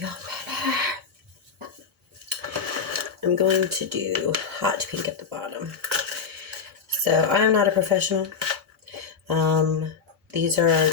y'all ready? I'm going to do hot pink at the bottom. So I am not a professional. These are,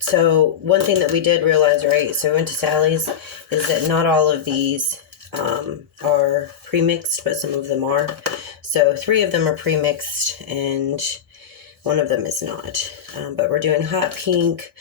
so one thing that we did realize, right, so we went to Sally's, is that not all of these are pre-mixed, but some of them are. So 3 of them are pre-mixed and 1 of them is not. But we're doing hot pink,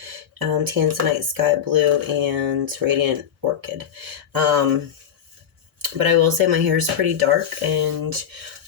tanzanite sky blue, and radiant orchid. But I will say my hair is pretty dark, and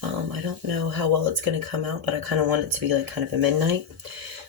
I don't know how well it's going to come out, but I kind of want it to be like kind of a midnight.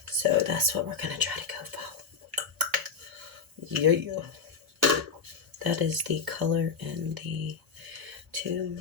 So that's what we're going to try to go for. Yeah. That is the color and the tube.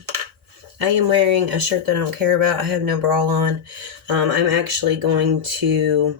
I am wearing a shirt that I don't care about. I have no bra on. I'm actually going to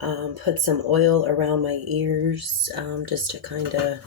put some oil around my ears just to kind of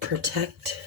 protect.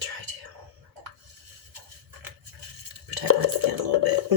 Try to protect my skin a little bit.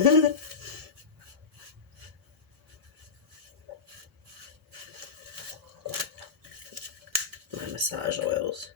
My massage oils,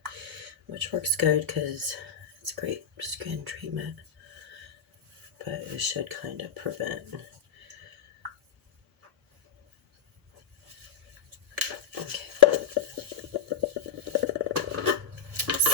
which works good because it's great skin treatment, but it should kind of prevent. Okay.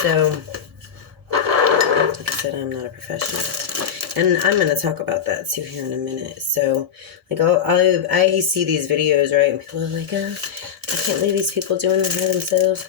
So, like I said, I'm not a professional. And I'm going to talk about that too here in a minute. So, like, I see these videos, right? And people are like, I can't believe these people doing their hair themselves.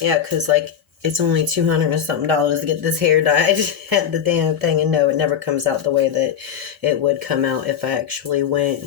Yeah, because, like, it's only $200 and something to get this hair dyed at the damn thing. And no, it never comes out the way that it would come out if I actually went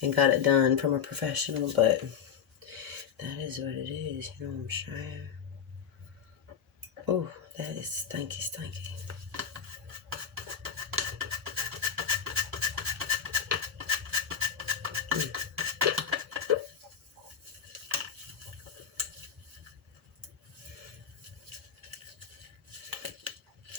and got it done from a professional. But that is what it is, you know what I'm saying? Oh, that is stinky, stinky.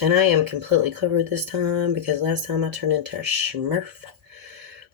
And I am completely covered this time because last time I turned into a Smurf.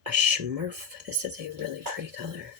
A Smurf. This is a really pretty color.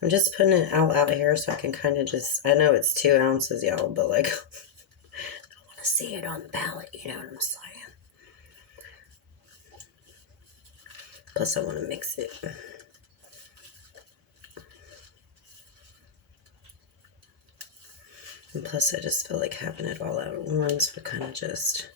I'm just putting it out of here so I can kind of just, I know it's 2 ounces, y'all, but like, I want to see it on the palette, you know what I'm saying? Plus I want to mix it. And plus I just feel like having it all out at once would kind of just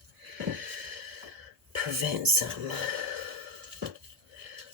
prevent some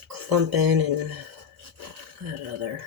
clumping and that other.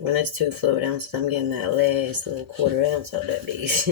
When it's 2 fluid ounces, I'm getting that last little 1/4 ounce of that beast.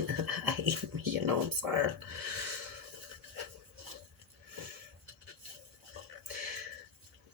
You know what I'm saying?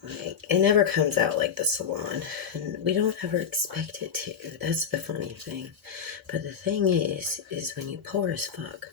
Like, it never comes out like the salon. And we don't ever expect it to. That's the funny thing. But the thing is when you poor as fuck.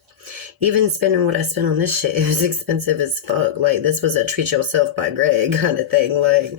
Even spending what I spent on this shit, it was expensive as fuck. Like, this was a treat yourself by Greg kind of thing. Like,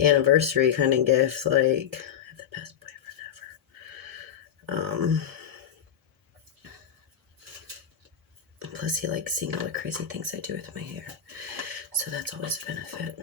anniversary kind of gift. Like, I have the best boyfriend ever. Plus, he likes seeing all the crazy things I do with my hair. So that's always a benefit.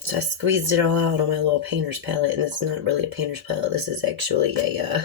So I squeezed it all out on my little painter's palette. And it's not really a painter's palette. This is actually a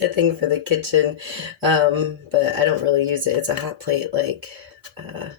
a thing for the kitchen. But I don't really use it. It's a hot plate. Like, I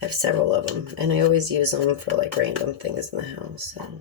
have several of them. And I always use them for, like, random things in the house. So.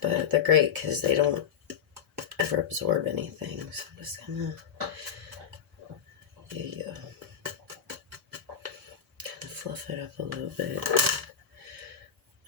But they're great because they don't ever absorb anything. So I'm just gonna... Yeah. Kind of fluff it up a little bit.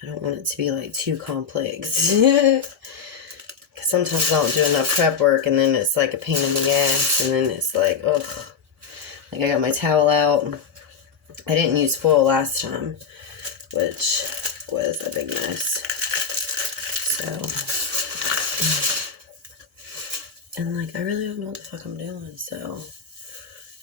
I don't want it to be like too complex. Because sometimes I don't do enough prep work and then it's like a pain in the ass. And then it's like, ugh. Like I got my towel out. I didn't use foil last time, which was a big mess. So, and like I really don't know what the fuck I'm doing. So.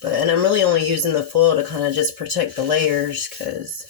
And I'm really only using the foil to kind of just protect the layers because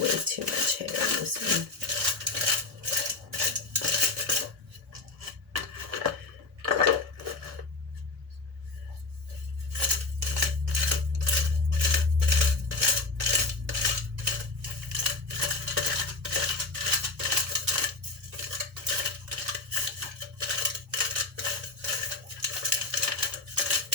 way too much hair on this one.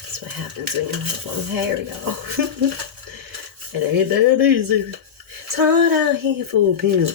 That's what happens when you have long hair, y'all. It ain't that easy. It's hard out here for a pimp.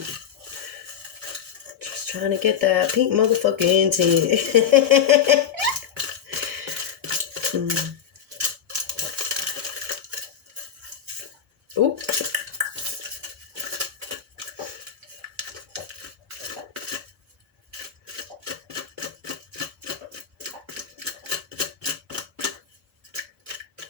Just trying to get that pink motherfucking tint. Oop.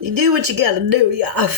You do what you gotta do, y'all.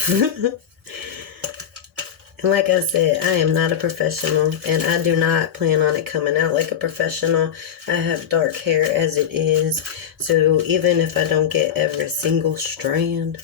And like I said, I am not a professional, and I do not plan on it coming out like a professional. I have dark hair as it is, so even if I don't get every single strand,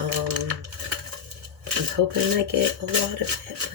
I'm hoping I get a lot of it,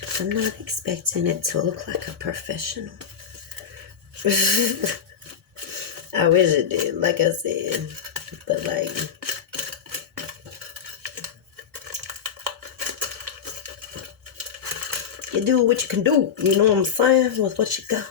but I'm not expecting it to look like a professional. I wish it did, like I said, but like... You do what you can do, you know what I'm saying, with what you got.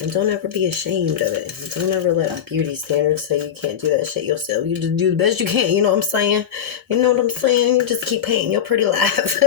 And don't ever be ashamed of it. Don't ever let beauty standards say you can't do that shit yourself. You just do the best you can, you know what I'm saying? You know what I'm saying? You just keep painting your pretty life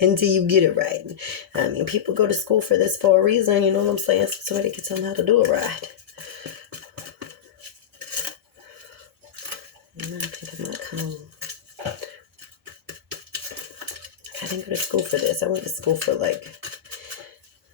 until you get it right. I mean, people go to school for this for a reason, you know what I'm saying? So they can tell them how to do it right. And I think I might come... I didn't go to school for this. I went to school for, like,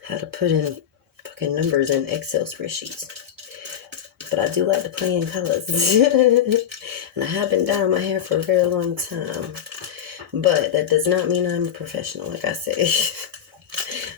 how to put in fucking numbers in Excel spreadsheets. But I do like to play in colors. And I have been dyeing my hair for a very long time. But that does not mean I'm a professional, like I said.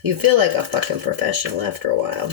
You feel like a fucking professional after a while.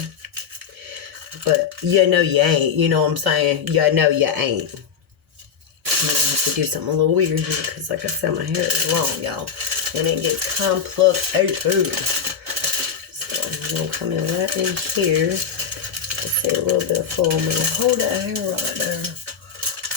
But you know you ain't. You know what I'm saying? You know you ain't. I'm gonna have to do something a little weird here because, like I said, my hair is long, y'all. And it gets complicated. So I'm going to come in right in here. Just say a little bit of full. I'm going to hold that hair right there.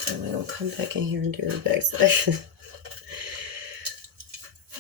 And we're going to come back in here and do the back side.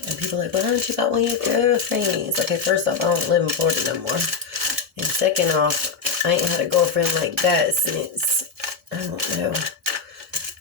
And people are like, why don't you got one of your girlfriends? Okay, first off, I don't live in Florida no more. And second off, I ain't had a girlfriend like that since, I don't know,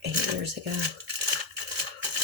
8 years ago.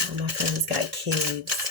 All my friends got kids.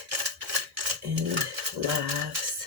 And lives,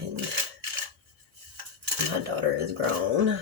and my daughter is grown,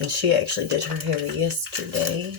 and she actually did her hair yesterday.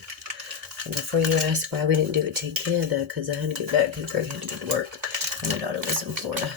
And before you ask why we didn't do it together, because I had to get back because Greg had to go to work, and my daughter was in Florida.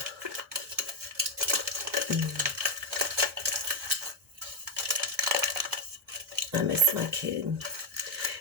I miss my kid.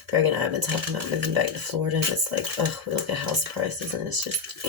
Greg and I have been talking about moving back to Florida, and it's like, oh, we look at house prices, and it's just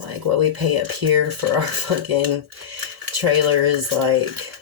like what we pay up here for our fucking trailer is like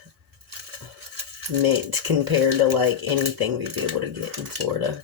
mint compared to like anything we'd be able to get in Florida.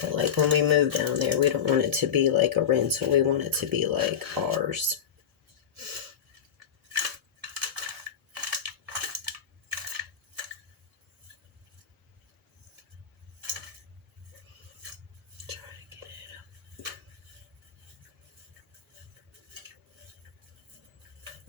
But like when we move down there, we don't want it to be like a rental. We want it to be like ours.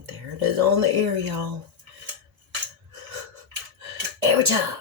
There it is on the ear, y'all. Every time.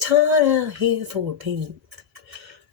Tired out here for a pink.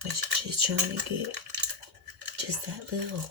But you're just trying to get just that little.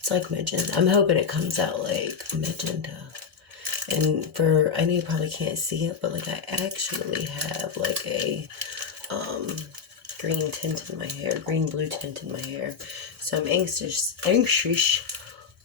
It's like magenta. I'm hoping it comes out like magenta. And I know you probably can't see it, but like I actually have like a green tint in my hair, green blue tint in my hair. So I'm anxious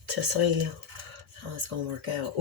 to see how it's gonna work out.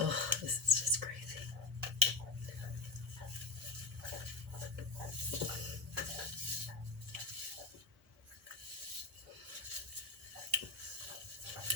Oh, this is just crazy.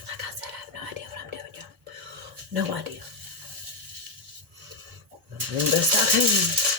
Like I said, I have no idea what I'm doing, y'all. No idea. I'm doing the best I can.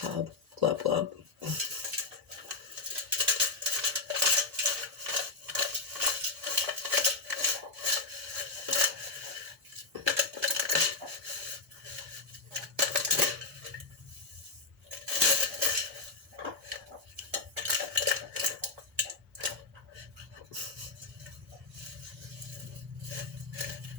Glob, glob, glob.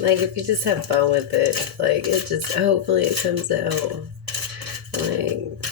Like, if you just have fun with it, like, it just, hopefully it comes out. Like,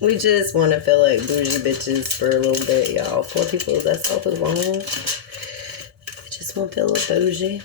we just want to feel like bougie bitches for a little bit, y'all. 4 people, that's all we want. We just want to feel a little bougie.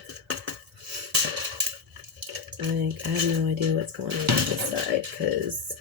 Like, I have no idea what's going on this side, because...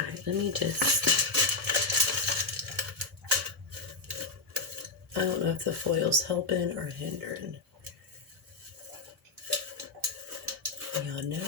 Alright, let me just... I don't know if the foil's helping or hindering. Y'all know?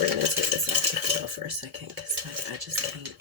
We're gonna take this off the foil for a second, because like I just can't.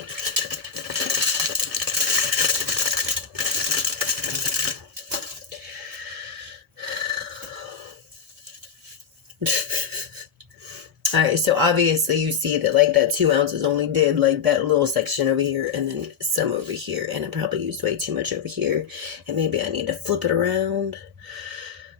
All right, so obviously you see that like that 2 ounces only did like that little section over here and then some over here, and I probably used way too much over here, and maybe I need to flip it around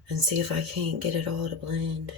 and see if I can't get it all to blend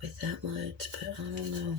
with that much, but I don't know.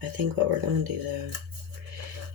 I think what we're going to do though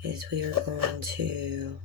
is we are going to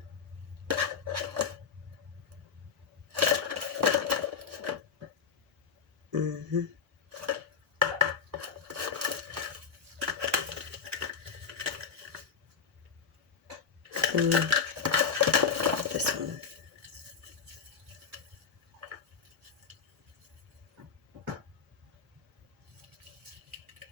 this one.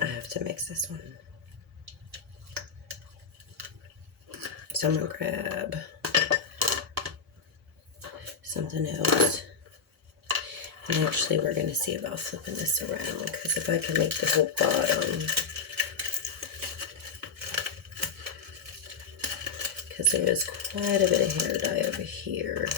I have to mix this one. So I'm gonna grab something else. And actually we're gonna see about flipping this around, because if I can make the whole bottom, because there is quite a bit of hair dye over here.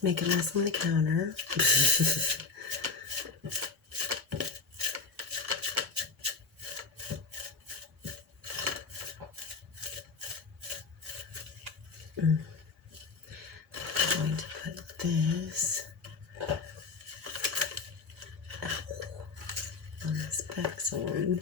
Make a mess on the counter. I'm going to put this wax on.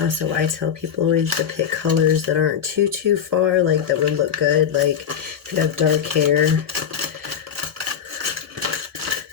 Also, I tell people always to pick colors that aren't too far, like that would look good, like if you have dark hair.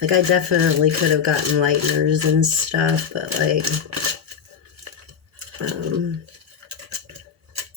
Like I definitely could have gotten lighteners and stuff, but like,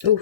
oh.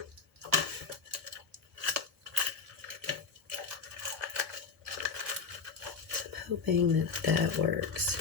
I'm hoping that that works.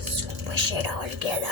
Squish it all together.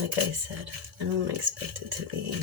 Like I said, I don't expect it to be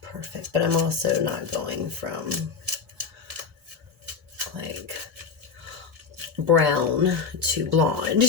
perfect, but I'm also not going from like brown to blonde.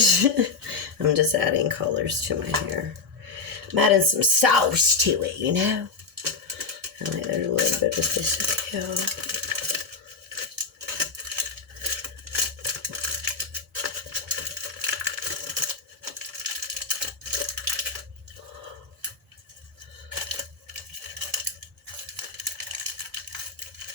I'm just adding colors to my hair. I'm adding some sauce to it, you know? And like there's a little bit of this here.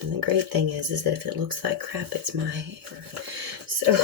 And the great thing is that if it looks like crap, it's my hair. So,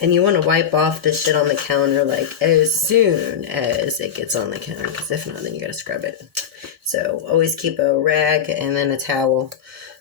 and you want to wipe off this shit on the counter like as soon as it gets on the counter, because if not, then you got to scrub it. So always keep a rag and then a towel,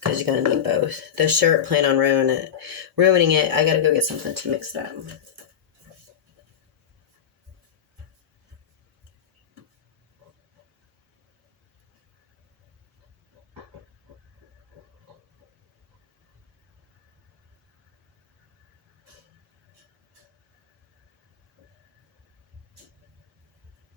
because you're going to need both. The shirt, plan on ruining it. I got to go get something to mix that.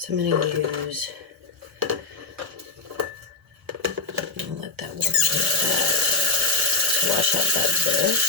So I'm going to use, I'll let that work like that to wash out that bush.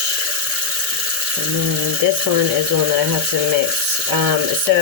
And then this one is the one that I have to mix. So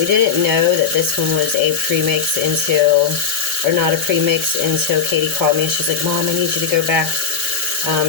we didn't know that this one was a pre-mix until, or not a pre-mix until Katie called me and she's like, Mom, I need you to go back.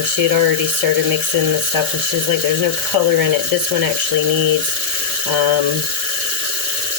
She had already started mixing the stuff and she's like, there's no color in it. This one actually needs,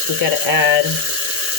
you got to add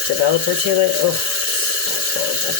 developer to it. Oh, that's horrible.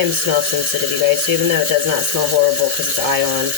I'm smell sensitive, you guys, so even though it does not smell horrible because it's ion,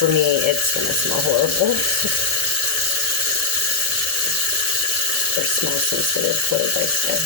for me, it's going to smell horrible. Or smell sensitive, what did I say?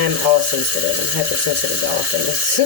I'm all sensitive. I'm hypersensitive to all things.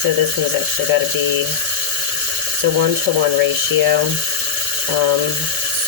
So this one's actually got to be, it's a 1-to-1 ratio.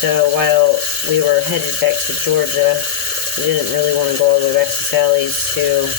So while we were headed back to Georgia, We didn't really want to go all the way back to Sally's to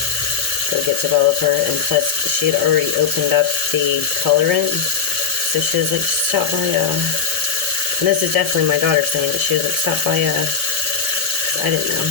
go get developer, and plus she had already opened up the colorant, so she was like, stop by, and this is definitely my daughter saying it, she was like, stop by, I didn't know.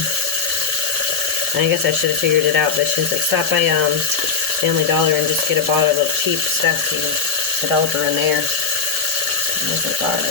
I guess I should have figured it out, but she was like, stop by, Family Dollar and just get a bottle of cheap stuff and developer in there. And I was like, alright.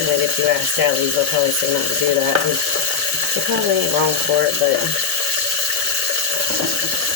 And then if you ask Sally's, they'll probably say not to do that. And they probably ain't wrong for it, but...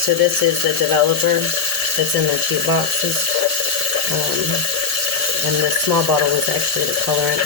So this is the developer that's in the cheap boxes. And the small bottle was actually the colorant.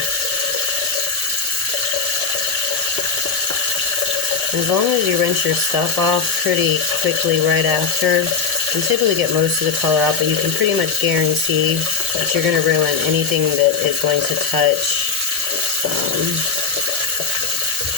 As long as you rinse your stuff off pretty quickly right after, you typically get most of the color out, but you can pretty much guarantee that you're going to ruin anything that is going to touch.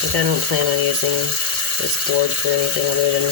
Like I don't plan on using this board for anything other than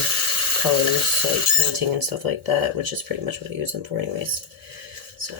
colors, like painting and stuff like that, which is pretty much what I use them for anyways. So...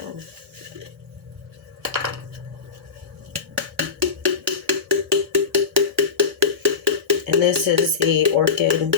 And this is the Orchid.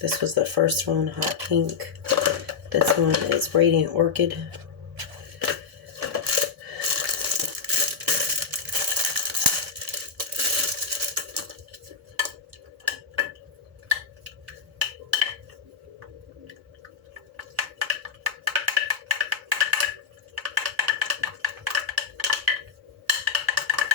This was the first one, Hot Pink. This one is Radiant Orchid.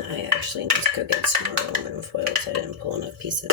I actually need to go get some more aluminum foil because I didn't pull enough pieces.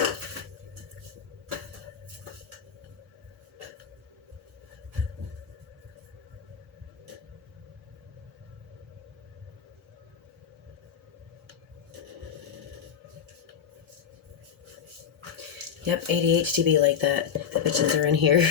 Yep, ADHD be like that. The bitches are in here.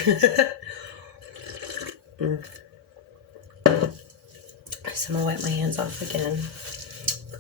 So I'm gonna wipe my hands off again.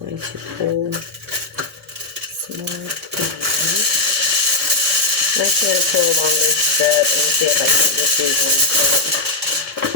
Going to pull some more things. I'm actually going to pull a longer strip and see if I can just use one strip.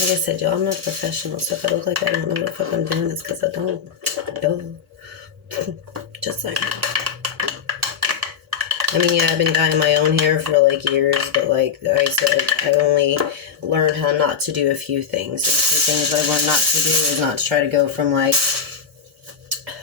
Like I said, y'all, I'm not professional, so if I look like I don't know what the fuck I'm doing, it's because I don't. Just saying. I mean, yeah, I've been dyeing my own hair for like years, but like I said, I only learned how not to do a few things. And the things I learned not to do is not to try to go from like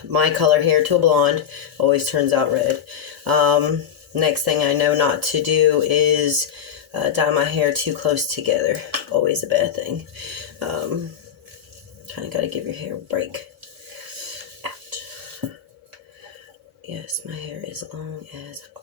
my color hair to a blonde. Always turns out red. Next thing I know not to do is dye my hair too close together. Always a bad thing. Kind of got to give your hair a break. Ouch. Yes, my hair is long as a book.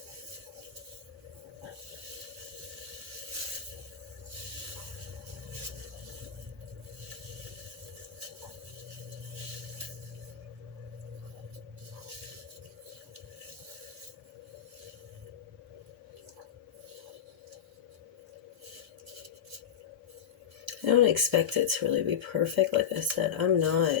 I don't expect it to really be perfect. Like I said, I'm not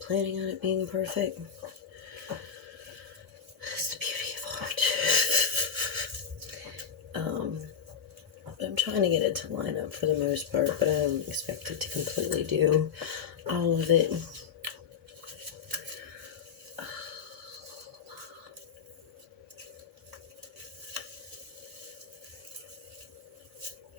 planning on it being perfect. That's the beauty of art. I'm trying to get it to line up for the most part, but I don't expect it to completely do all of it.